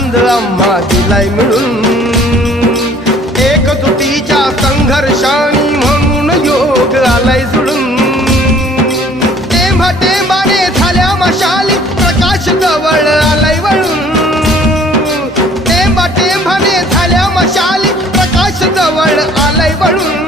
आनंद आम्हा दिलाय मिळून एकजुटीच्या संघर्षाने म्हणून योग आलाय जुळून टेंभा टेंबाने झाल्या मशाली प्रकाश जवळ आलाय वळून टेंबा टेंबाने झाल्या मशाली प्रकाश जवळ आलाय वळून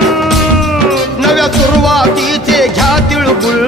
नव्या सुरुवातीचे घ्या तिळगुळ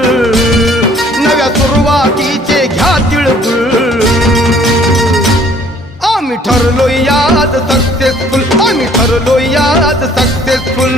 नव्या सुरुवातीचे घ्या तिळगुळ आम्ही ठरलोय आज सक्सेसफुल आम्ही ठरलोय आज सक्सेसफुल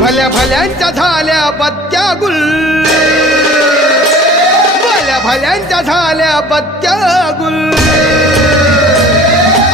भल्या भल्यांच्या झाल्या बत्त्या गुल भल्या भल्यांच्या झाल्या बत्त्या गुल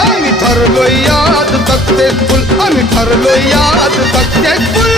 आम्ही ठरलोय आज सक्सेसफुल आम्ही ठरलोय आज सक्सेसफुल